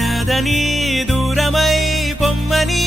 రాదని దూరమై పొమ్మని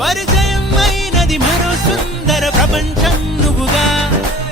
పరిచయం అయినది మరో సుందర ప్రపంచం నువ్వుగా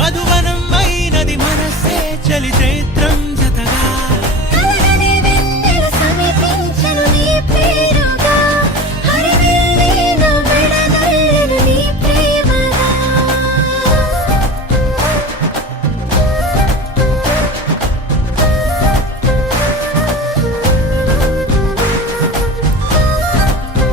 మధువనం అయినది మనసే చలి చైత్రం జతగా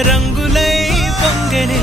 రంగులై పొంగనే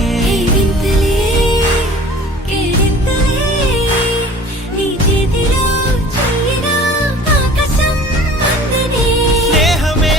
స్నేహమే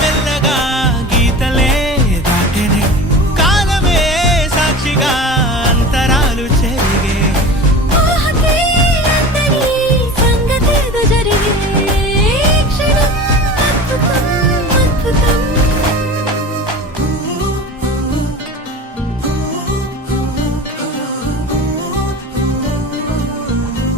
మెల్లగా గీతలే దాటనే కాలమే సాక్షిగా అంతరాలు చెరిగే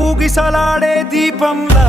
ఊగిసలాడే దీపంలా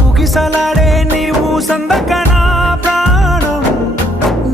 ఊగిసలాడే నీవు సందకనా ప్రాణం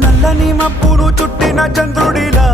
నల్లని మబ్బును చుట్టిన చంద్రుడిలా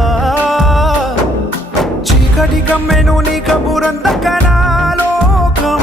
చీకటి కమ్మెను నీ కబురందకనా లోకం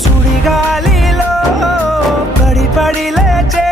సుడిగాలిలో పడి పడి లేచే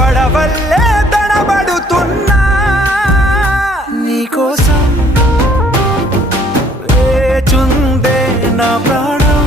పడవల్లే తడబడుతున్నా నీకోసం చుందే నా ప్రాణం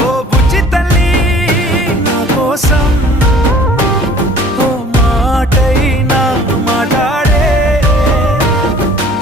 ఓ బుజ్జి తల్లి నా కోసం ఓ మాటైనా మాట్లాడే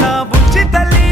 నా బుజ్జి తల్లి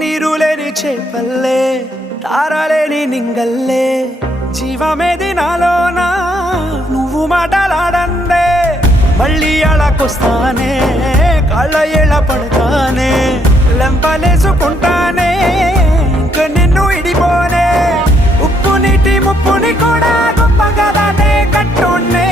నీరులేని చేపల్లే తారలేని నింగల్లే జీవమేది నాలోనా నువ్వు మాటలాడందే మళ్ళీ అళకొస్తానే కాళ్ళ ఏళ్ళ పడతానే లెంపలేసుకుంటానే ఇంక నిన్ను ఇడిపోనే ఉప్పు నీటి ముప్పుని కూడా గొప్పగా దాటే కట్టునే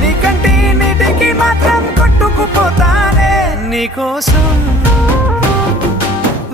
నీ కంటి నీటికి మాత్రం కొట్టుకుపోతానే నీకోసం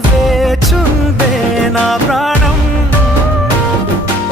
వేచుందే నా ప్రాణం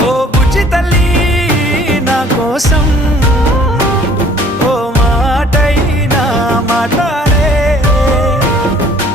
ఓ బుజ్జి తల్లి నా కోసం ఓ మాటైనా మాట్లాడే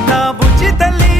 నా బుజ్జి తల్లి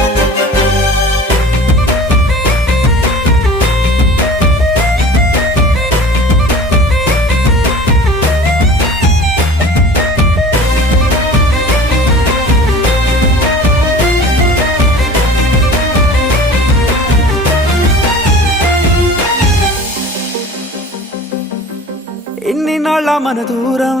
ఇన్ని నాళ్ళ మన దూరం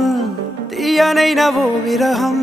తీయనైన ఓ విరహం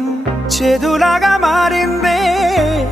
చేదులాగా మారిందే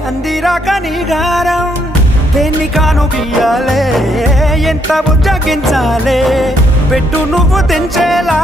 అందిరాక నీ గారం దేన్ని కాను బియ్యాలే ఎంత బుజ్జగించాలే పెట్టు నువ్వు తెంచేలా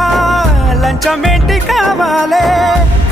లంచమేంటి కావాలే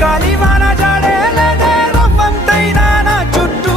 కాలివాన జాడేలేదే రవ్వంతైనా నా చుట్టూ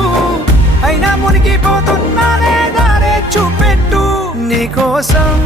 అయినా మునిగిపోతున్నానే దారే చూపెట్టు నీకోసం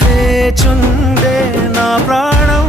వేచుందే నా ప్రాణం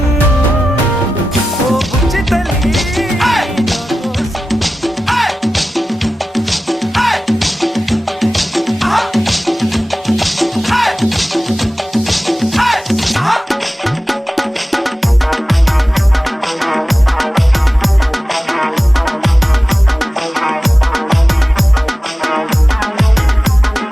ఓ బుజ్జి తల్లి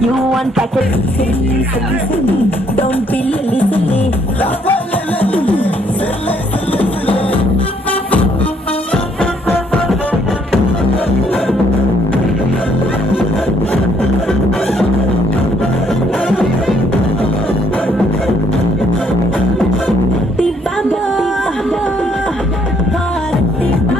You want packet silly, silly, silly. Don't be silly, silly.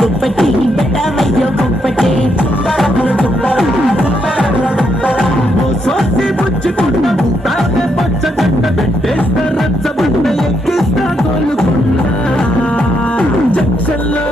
దుప్పటి పెట్టవయ్యో దుప్పటి సోసి పుచ్చుకున్న ఉంటానే పచ్చ జెండ పెట్టేస్తా రచ్చబండ ఎక్కిస్తా తోలుకున్నా జంక్షన్లో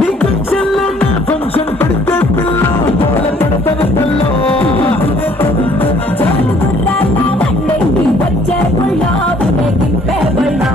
నీ జంక్షన్లో నా ఫంక్షన్ పెడితే పిల్ల తోల పెడతాను పిల్లో వచ్చే గుళ్ళో గింపే గుళ్ళో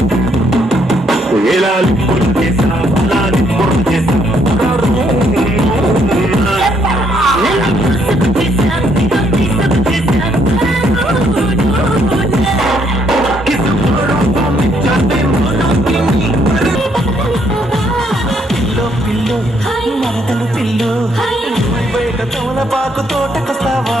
పాకు తోటకొస్తావా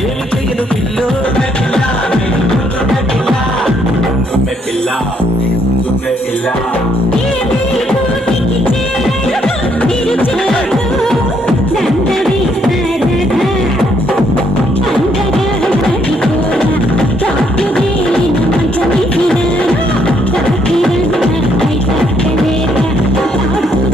ఏమి చెయ్యను పిల్లు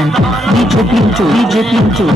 and DJ Pinto.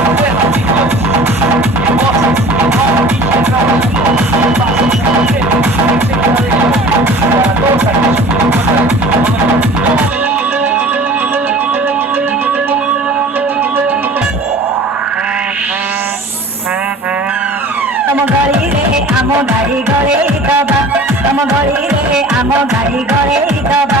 ଗାଡ଼ି ଗଳେଇ ଦବା ତମ ଗଳିରେ ଆମ ଗାଡ଼ି ଗଳେଇ ଦବା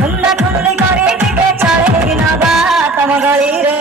ଖୁଲା ଖୁଲି କରି ଟିକେ ଚଳେଇ ନବା ତମ ଗଳିରେ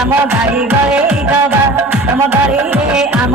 ଆମ ଗାଡ଼ି ଗଳେଇ ଦବା ତମ ଗଳିରେ ଆମ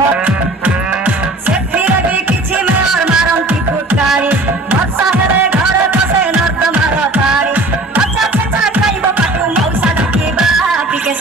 ସେଥିରେ ବି କିଛି ମେୟର ମାରନ୍ତି ଫୁଟାଣି ବର୍ଷା ହେଲେ ଘରେ ପଶେ ନର୍ଦ୍ଦମାର ପାଣି କଚା ଛେଚା ଖାଇବ ପାଟୁ ମଉସା ଡାକିବା ଟିକେ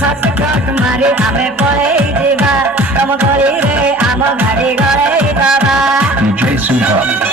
ସର୍ଟକଟ୍ ମାରି ଆମେ ପଳେଇ ଯିବା ତମ ଗଳିରେ ଆମ ଗାଡ଼ି ଗଳେଇ ଦବା DJ Subham.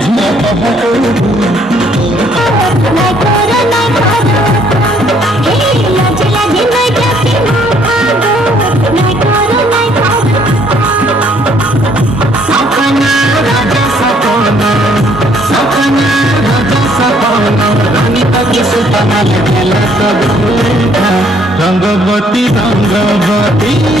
रंगवती रंगवती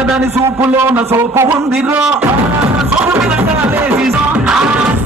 చిన్నదాని సూపులోన సోపు ఉందిరో సోపు మీద కాలేసిరో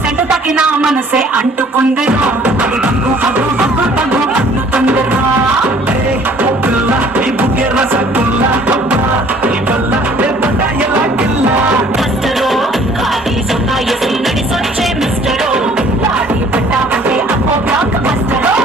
సెంటు తగిన మనసే అంటుకుందిరో అది బగ్గు బగ్గు బగ్గు బగ్గు అంటుకుందిరో పిల్ల ఈ బుకే రసగుల్లా ఈ వల్ల ఎలా గిల్లా కష్టరో ఖాళీ సొంతా ఎసి నడిసొచ్చే మిస్టరో దాడి పెట్టామంటే అప్పో బ్లాక్ బస్టరో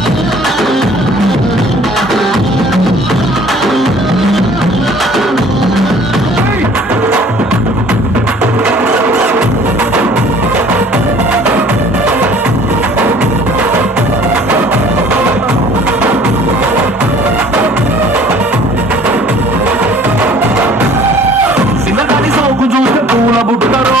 చిన్నదాని సోకు చూస్తే పూల బుట్టరో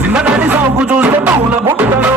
చిన్నదాని సోకు చూస్తే పూల బుట్టరో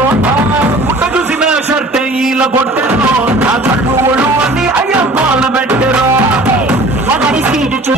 బుట్ట చూసిన షర్ట్ ఈల బొట్టరో ఆ చదువుడు అని అయ్యో పాల పెట్టరో ఒకరి స్పీడ్ చూ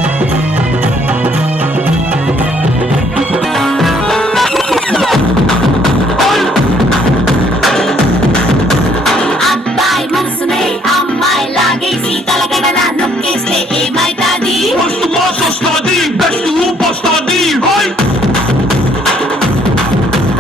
అబ్బాయి మనసునే అమ్మాయి లాగేసి తలగడన నొక్కేస్తే ఏమైతాది మస్తు మాస్ వస్తుంది బెస్ట్ ఊపు వస్తుంది హోయ్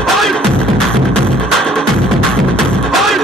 హోయ్ హోయ్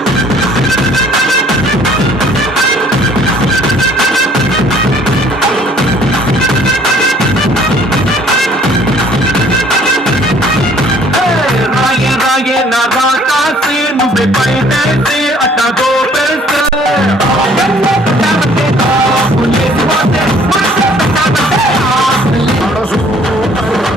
రాగే రాగే నా రాకాసి నువ్వే పైనేసి అట్టా గోపేస్తే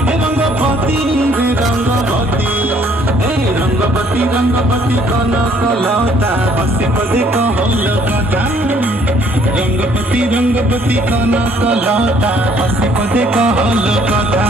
रंगवती रे रंगवती रंगवती रंगवती कला कलौता बसी पदे कहल कथा रंगवती रंगवती कला कलौता बसी पदे कहल कथा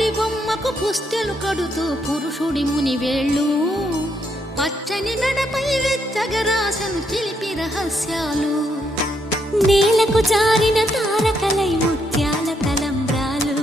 పుత్తడి బొమ్మకు పుస్తెలు కడుతూ పురుషుడి ముని వేళ్ళు పచ్చని మెడపై వెచ్చగరాసను చిలిపి రహస్యాలు నేలకు జారిన తారకలై ముత్యాల తలంబ్రాలు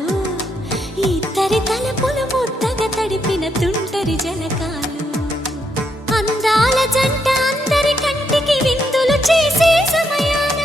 ఇద్దరి తలపులు ముద్దగా తడిపిన తుంటరి జలకాలు అందాల జంట అందరి కంటికి విందులు చేసే సమయాన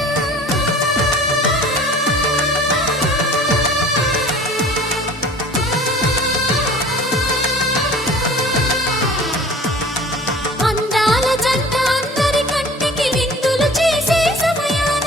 అందాల జంట అందరి కంటికి విందులు చేసే సమయాన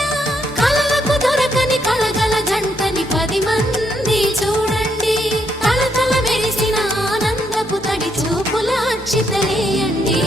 కలలకు దొరకని కలగల జంటని 10 మంది చూడండి తలతల మెరిసిన ఆనందపు తడి చూపుల అక్షితలేయండి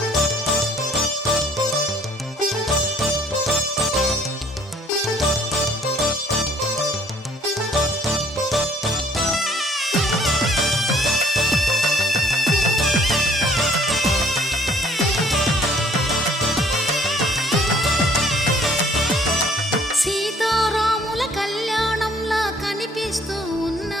సీతారాముల కళ్యాణంలా కనిపిస్తూ ఉన్నా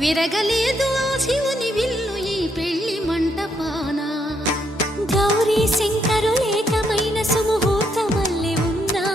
విరగలేదు ఆ శివుని విల్లు ఈ పెళ్లి మంటపాన గౌరీ శంకరులేకమైన సుముహూర్తమల్లె ఉన్నా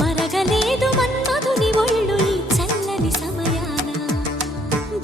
మరగలేదు మన్మధుని ఒళ్ళు ఈ చల్లని సమయాన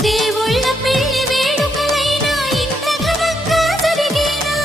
దేవుళ్ళ పెళ్లి వేడుకలైనా ఇంత ఘనంగా జరిగేనా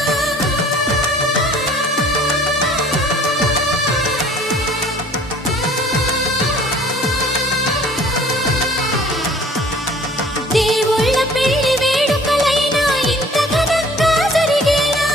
దేవుళ్ళ పెళ్లి వేడుకలైనా ఇంత ఘనంగా జరిగేనా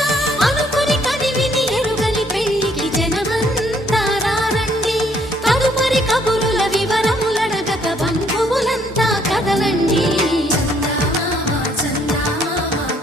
అనుకుని కదివిని ఎరుగని పెళ్లికి జనమంతా రారండి తదుపరి కబురుల వివరములడగక బంధువులంతా కదలండి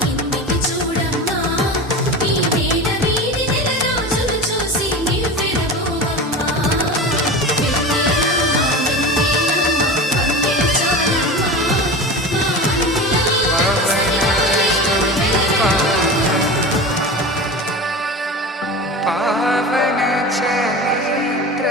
కిందికి చూడమ్మా ఈ వేళ వీడి నెల రోజులు చూసి నివ్వెరపోవమ్మా పావన చరిత్ర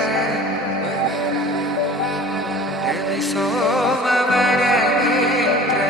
రవి సోమవర నేత్ర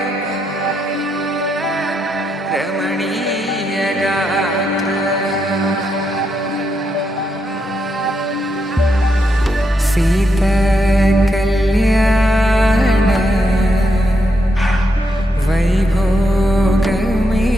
రమణీయ గాత్ర సీత కళ్యాణ వైభోగమే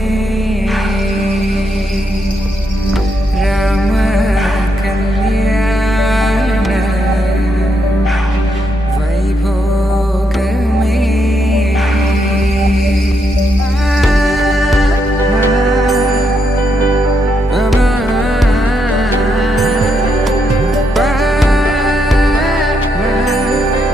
రామ కళ్యాణ వైభోగమే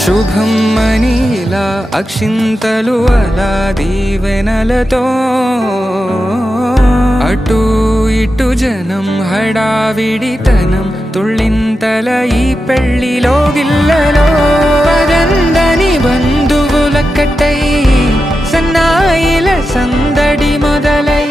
శుభం మనీలా అక్షింతలు అలా దీవెనలతో అటు ఇటు జనం హడావిడితనం తుళ్ళింతల ఈ పెళ్లిలో గిల్లలో పదందని బంధువులక్కటై సన్నాయిల సందడి మొదలై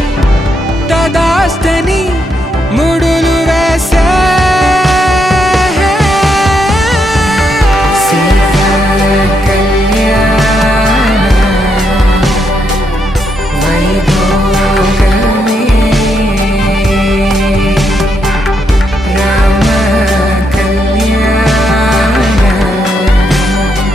తదాస్తని ముడులు వేసే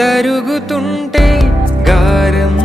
తరుగుతుంటే గారం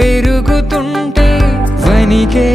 పెరుగుతుంటే వనికే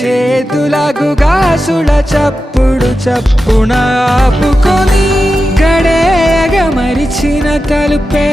చేతులకు గాసుల చప్పుడు చప్పున ఆపుకొని గడేగ మరిచిన తలుపే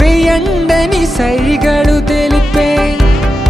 వేయండని సైగడు తెలిపే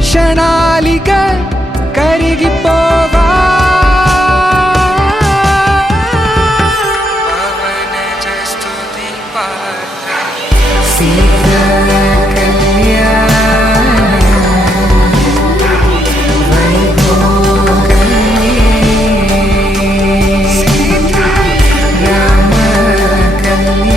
క్షణాలిక కరిగిపోవా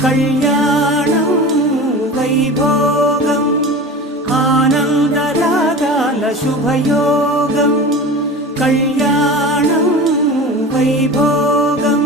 కళ్యాణం వైభోగం ఆనందరాగాల శుభయోగం కళ్యాణం వైభోగం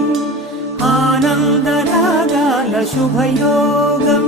ఆనందరాగాల శుభయోగం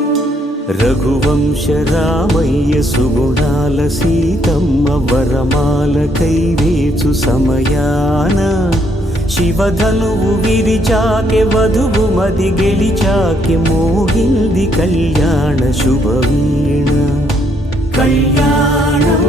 రఘువంశ రామయ్య సుగుణాల సీతమ్మ వరమాల కైవేచు సమయాన శివధనువు విరిచాకె వధువు మది గెలిచాకె మోగింది కళ్యాణ శుభవీణ కళ్యాణం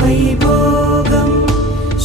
వైభోగం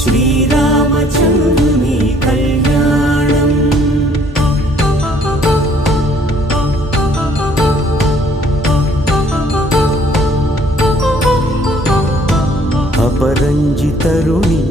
శ్రీరామచంద్రుని కళ్యాణం అపరంజి తరుణి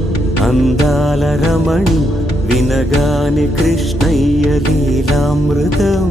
అందాల రమణి వినగానే కృష్ణయ్య లీలామృతం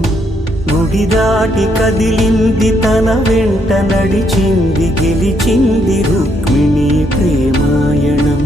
గుడి దాటి కదిలింది తన వెంట నడిచింది గెలిచింది రుక్మిణి ప్రేమాయణం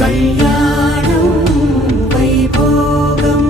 కళ్యాణం వైభోగం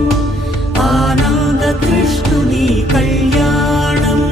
ఆనంద కృష్ణుని కళ్యాణం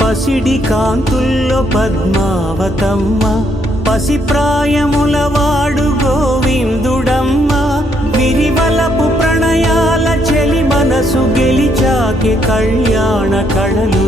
పసిడి కాంతుల్లో పద్మావతమ్మ పసిప్రాయముల వాడు గోవిందుడమ్మ విరివలపు ప్రణయాల చెలి మనసు గెలిచాకె కళ్యాణ కళలులికినాడమ్మ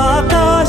ఆకాశరాజునకు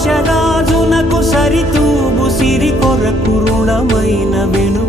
సరితూబు సిరి కొరకు రుణమైన వెనుకాడలేదమ్మా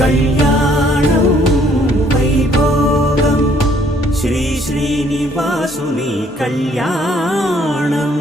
కళ్యాణం వైభోగం శ్రీ శ్రీనివాసుని కళ్యాణం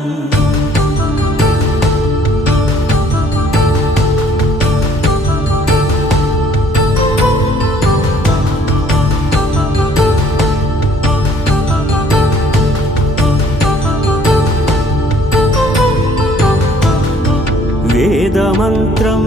వేదమంత్రం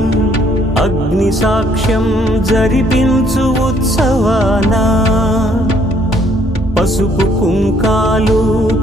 అగ్ని సాక్ష్యం జరిపించు ఉత్సవాన పసుపు కుంకాలు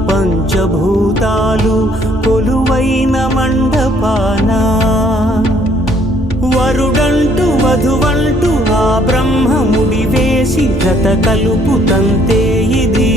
పంచభూతాలు కొలువైన మండపాన వరుడంటూ వధువంటూ ఆ బ్రహ్మముడి వేసి జత కలుపు తంతే ఇది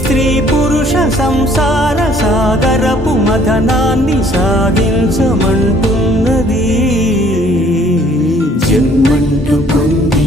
స్త్రీ పురుష సంసార సాగరపు మథనాన్ని సాగించమంటున్నది జన్మంటూ పొంది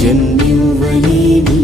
జన్మివ్వలేని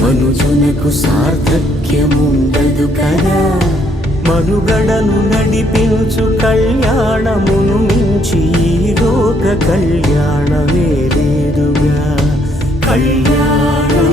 మనుజునకు సార్థక్యముండదు కదా మనుగడను నడిపించు కళ్యాణమును మించి ఈ లోక కళ్యాణమే లేదుగా కళ్యాణం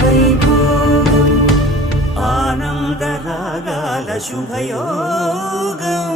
వైభోగం ఆనందరాగాల శుభయోగం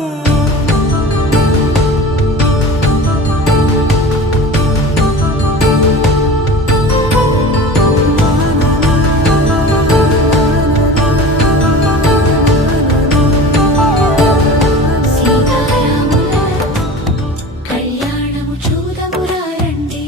కళ్యాణము చూదమురా రండి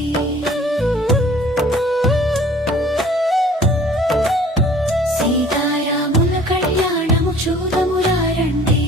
సీతారాముల కళ్యాణము చూదమురా రండి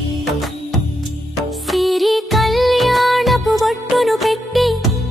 సిరి కళ్యాణపు బొట్టును పెట్టి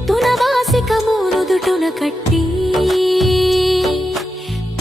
తునవాసికమును దుటున కట్టి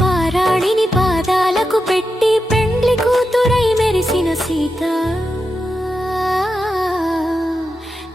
పారాణిని పాదాలకు పెట్టి పెండ్లి కూతురై మెరిసిన సీత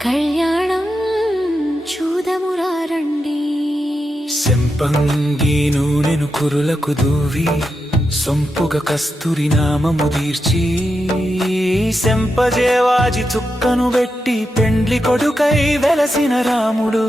కళ్యాణం చూదమురా రండి సెంపంగి నూనెను కురులకు దూవి సొంపుగ కస్తూరి నామము తీర్చి సెంపజేవాజి చుక్కను పెట్టి పెండ్లి కొడుకై వెలసిన రాముడు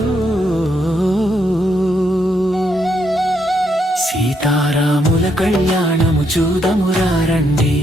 సీతారాముల కళ్యాణము చూదమురా రండి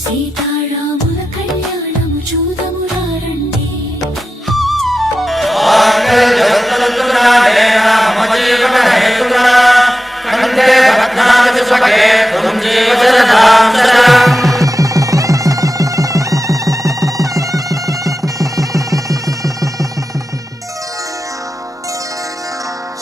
సీతారాముల కళ్యాణము చూదమురా రండి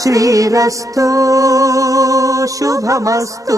శ్రీరస్తు శుభమస్తు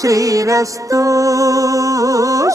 శ్రీరస్తు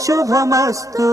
శుభమస్తు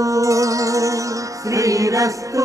శ్రీరస్తు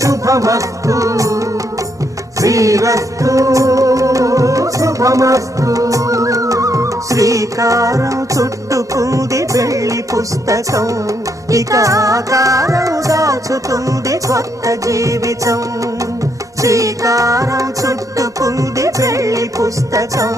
శుభమస్తు శ్రీరస్తు శుభమస్తు శ్రీకారం చుట్టుకుంది పెళ్లి పుస్తకం ఇక ఆకారం దాచుతుంది కొత్త జీవితం శ్రీకారం చుట్టుకుంది పెళ్లి పుస్తకం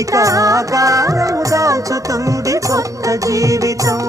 ఇక ఆకారం దాచుతుంది కొత్త జీవితం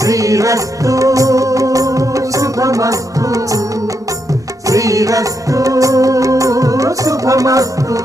శ్రీరస్తు శుభమస్తు శ్రీరస్తు శుభమస్తు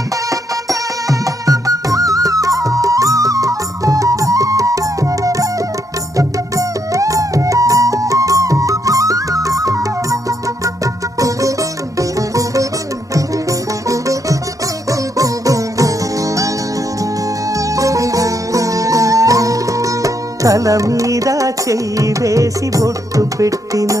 తల మీద చెయ్యి వేసి బొట్టు పెట్టినా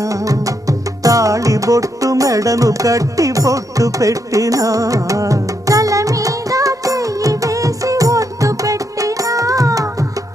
తాళి బొట్టు మెడను కట్టి బొట్టు పెట్టినా తల మీద చెయ్యి వేసి ఒట్టు పెట్టినా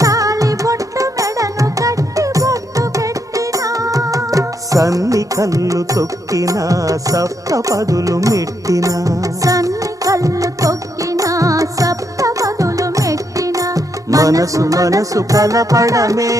తాళి బొట్టు మెడను కట్టి బొట్టు పెట్టినా సన్ని కళ్ళు తొక్కినా సప్త పదులు మెట్టినా సన్ని కళ్ళు తొక్కినా సప్త పదులు మెట్టినా మనసు మనసు కలపడమే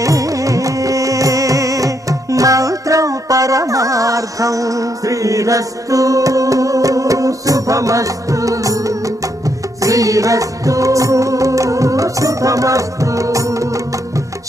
మంత్రం పరమార్థం శ్రీరస్తు శుభమస్తు శ్రీరస్తు శుభమస్తు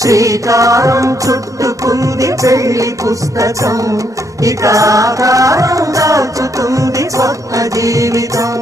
శ్రీకారం చుట్టుకుంది పెళ్లి పుస్తకం ఇక ఆకారం దాచుతుంది కొత్త జీవితం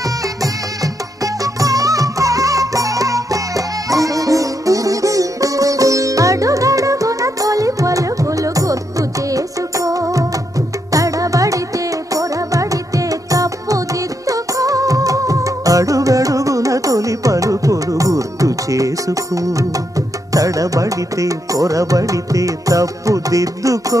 పడితే పొరబడితే తప్పు దిద్దుకో.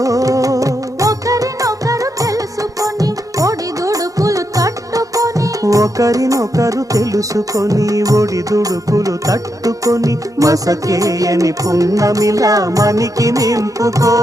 ఒకరినొకరు తెలుసుకొని ఒడిదుడుకులు తట్టుకొని ఒకరినొకరు తెలుసుకొని ఒడిదుడుకులు తట్టుకొని మసకేయని పున్నమిలా మనికి నింపుకో.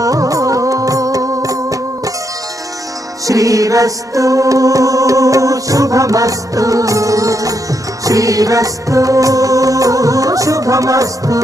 శ్రీరస్తు శుభమస్తు, శ్రీరస్తు శుభమస్తు.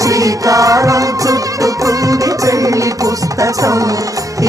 శ్రీకారం చుట్టుకుంది పెళ్లి పుస్తకం,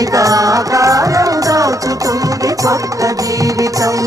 ఇక ఆకారం దాచుతుంది కొత్త జీవితం.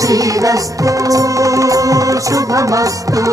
శ్రీరస్తు శుభమస్తు,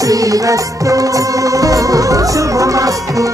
శ్రీరస్తు శుభమస్తు.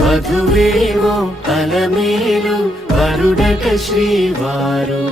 వధువేమో అలమేలు వరుడట శ్రీవారు,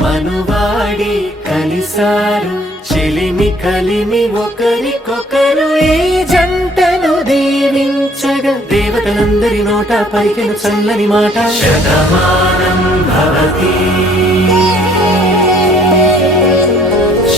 మనువాడి కలిసారు చెలిమి కలిమి ఒకరికొకరు. ఈ జంటను దీవించగా దేవతలందరి నోట పలికెను చల్లని మాట. శతమానం భవతి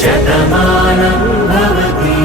శతమానం భవతి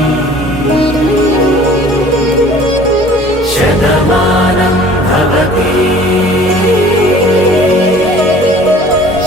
శతమానం భవతి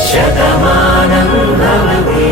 శతమానం భవతి.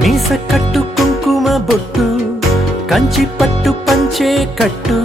మీస కట్టు కుంకుమ బొట్టు కంచి పట్టు పంచే కట్టు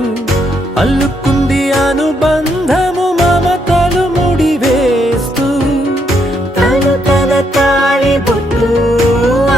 అల్లుకుంది అనుబంధము మమతలు ముడివేస్తూ. తను తన తాళి బొట్టు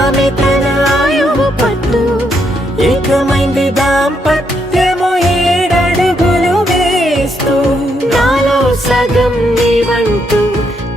ఆమె తన ఆయువు పట్టు ఏకమైంది దాంపత్యము 7 అడుగులు వేస్తూ. నాలో సగం నీవంటూ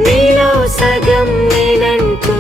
నీలో సగం నేనంటూ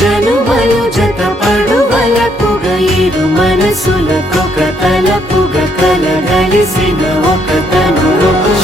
జనుమలు జత పడువలకుగ ఇరు మనసులకొక తలపుగ కలగలిసిన ఒక తను.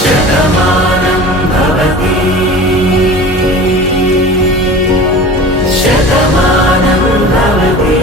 శతమానం భవతి శతమానం భవతి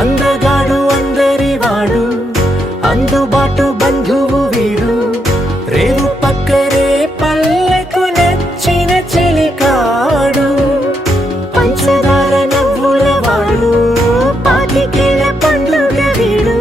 అందగాడు అందరి వాడు అందుబాటు బంధువు వీడు, రేవు పక్కరే పల్లెకు నచ్చిన చెలికాడు. పంచదార నవ్వుల వాడు పాతికేల పండుగ వీడు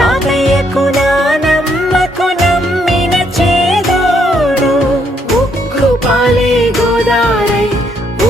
తాతయ్యకు నానమ్మకు నమ్మిన చేదోడు. ఉక్కు పాలే గోదారై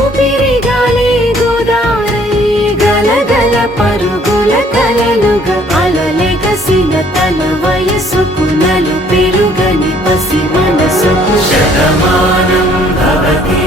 ఊపిరి గాలే గోదారై గలగల పరుగుల కలలుగా అలలెగసిన తన వయసుకు నలు పెరుగని పసి మనసుకు. శతమానం భవతి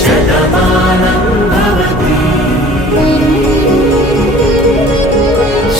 శతమానం భవతి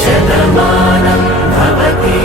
శతమానం భవతి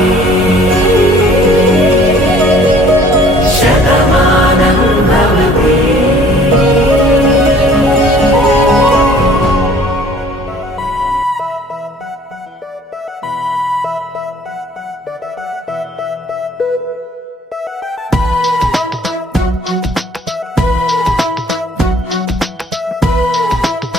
శతమానం భవతి.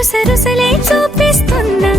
రుసరుసలే చూపిస్తున్నా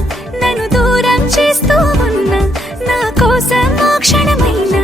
నన్ను దూరం చేస్తూ ఉన్నా నా కోసం ఆ క్షణమైన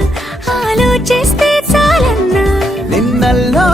ఆలోచిస్తే చాలన్నా నిన్నల్లో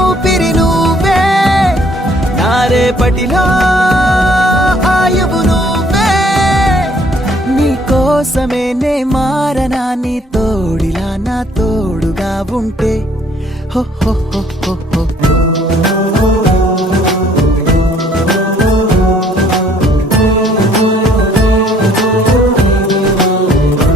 ఊపిరి నువ్వే నా రేపటిలో ఆయువు నువ్వే నీ కోసమే నే మారనా నీ తోడిలా నా తోడుగా ఉంటే హో హో హో హో హో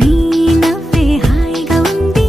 నీ నవ్వే హాయిగా ఉంది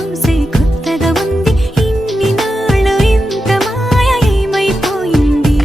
ఊసే కొత్తగా ఉంది ఇన్ని నాళ్ళు ఇంత మాయ ఏమైపోయింది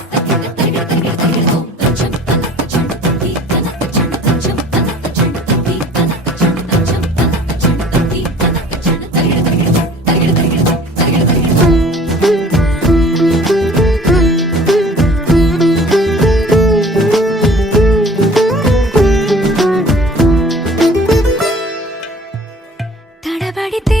తడబడితే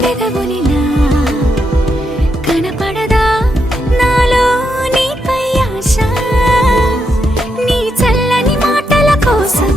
పెదవులిలా కనపడదా నాలో నీపై ఆశ నీ చల్లని మాటల కోసం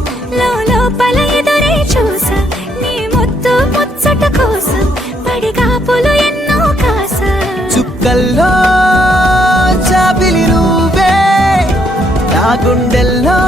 లోపల ఎదురే చూసా నీ ముద్దు ముచ్చట కోసం పడిగాపులు ఎన్నో కాసా చుక్కల్లో చాపిలి నువ్వే నా గుండెల్లో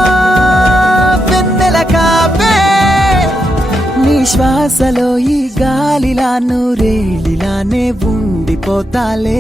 వెన్నెల కాపే నీ శ్వాసలో ఈ గాలిలా నూరేలిలానే ఉండిపోతాలే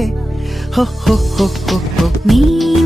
హో హో హో హో హో నీ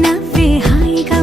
నవ్వే హాయిగా